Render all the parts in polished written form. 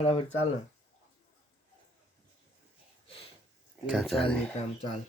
चाल कहाँ जाने काम चाल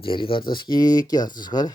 झेली गर्छस् कि के गर्छस् गरे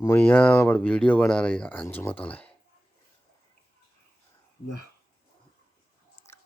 म यहाँबाट भिडियो बनाएर हान्छु म तँलाई ल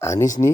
हानिस् नि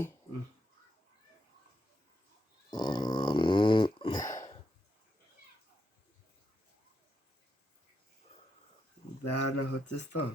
जान खोज्छस् त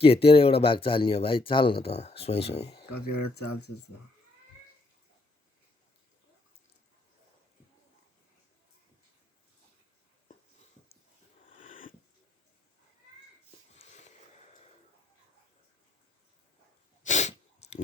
के तेरो एउटा भाग चाल्ने हो भाइ चाल न त स्वयं स्वयं कतिवटा चाल्छस् त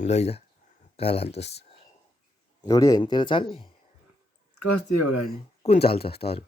लैजा कहाँ लान्छस् एउटै होइन तेरो चाल्ने कस्तो एउटा नि कुन चाल्छस् त अरू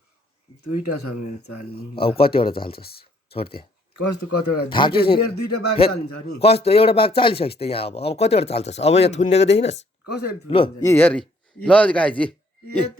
दुईटा छ मेरो चाल्ने अब कतिवटा चाल्छस् छोड त्यहाँ कस्तो कतिवटा थाकिस् नि मेरो दुईटा बाग चाल्छ नि कस्तो एउटा बाघ चालिसकिस् त यहाँ अब कतिवटा चाल्छस् अब यहाँ थुन्नेको देखिनस् कसरी ल यी हेर ल गाइजी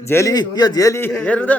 झेली यो झेली हेर्नु त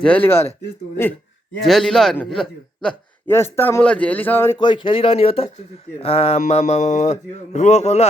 झेली गरे झेली ल हेर्नु ल ल यस्ता मलाई झेलीसँग पनि कोही खेलिरहने हो त आमामा रुको ल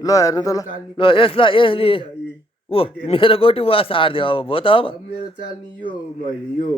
ल हेर्नु त ल ल यसलाई यसले ओ मेरो गोटी वा सारिदियो अब भयो त अब मेरो चाल्ने यो मैले यो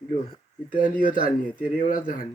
त्यहाँदेखि यो चाल्ने हो तेरो एउटा त खाने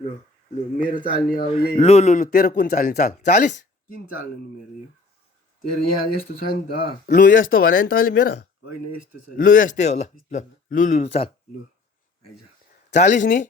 ल ल मेरो चाल्ने अब यही लु लु लु तेरो कुन चाल्ने चाल चालिस किन चाल्नु नि मेरो यो तेरो यहाँ यस्तो छ नि त लु यस्तो भने नि तैँले मेरो होइन यस्तो छ लु यस्तै हो ल ल लु लु लु चाल लु आइज चालिस नि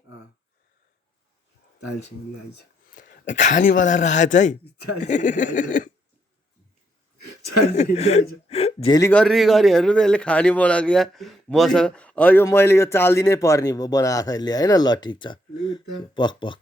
चालिस आइज खानी बनाएर राखेछ है झेली गरी गरी हेर्नु न यसले खानी बनाएको यहाँ मसँग अब यो मैले यो चाल्दिनै पर्ने भयो बनाएको छ यसले होइन ल ठिक छ पक पक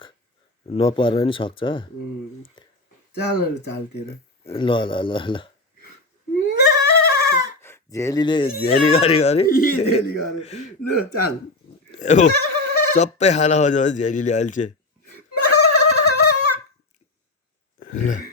नपर्न नि सक्छ चाल चालतिर ल ल ल ल झेलीले झेली गरी गरी ल चाल सबै खाना खोज्यो झेलीले अहिले चाहिँ ल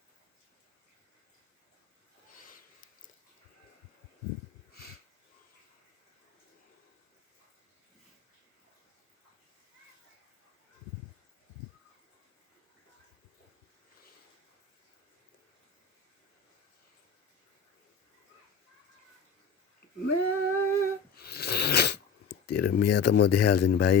तेरो मिया त म देखाइहाल्छु नि भाइ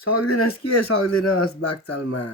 सक्दैनस् के सक्दैनस् बाघचालमा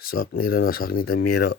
सक्ने र नसक्ने त मेरो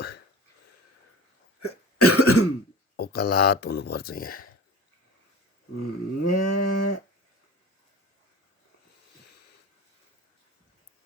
औकालात हुनुपर्छ यहाँ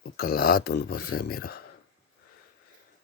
औकालात हुनुपर्छ मेरो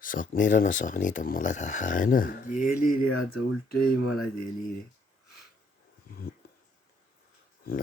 सक्ने र नसक्ने त मलाई थाहा छैन झेली रे आज उल्टै मलाई झेली रे ल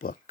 पक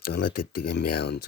तँलाई त्यत्तिकै म्या हुन्छ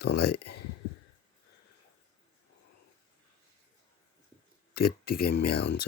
तँलाई त्यत्तिकै म्या हुन्छ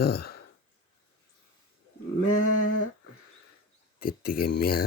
त्यत्तिकै म्या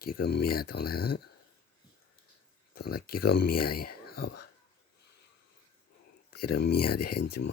के को म्या तँलाई तँलाई के को म्या अब तेरो मिया देखाइदिन्छु म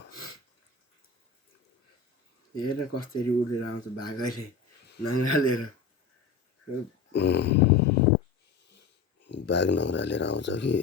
हेर कसरी उडेर आउँछ भागैले नङ्गालेर बाघ नङ्ग्रालेर आउँछ कि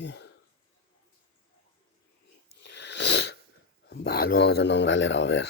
भालु आउँछ नङ्ग्रालेर अब यार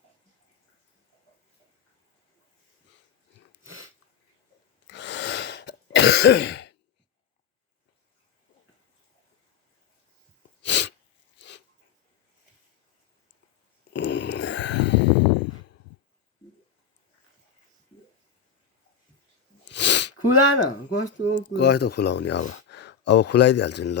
खुला न कस्तो कस्तो खुलाउने अब खुलाइदिइहाल्छु नि ल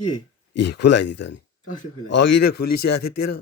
के खुलाइदिइ त नि कस्तो खुला अघि नै खुलिसकेको थियो तेरो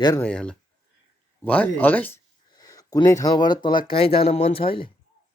हेर न यहाँ ल भयो अगाइस कुनै ठाउँबाट तँलाई कहीँ जान मन छ अहिले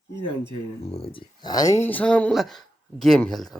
के जान्छ मुजी हामीसँग मलाई गेम खेल्छ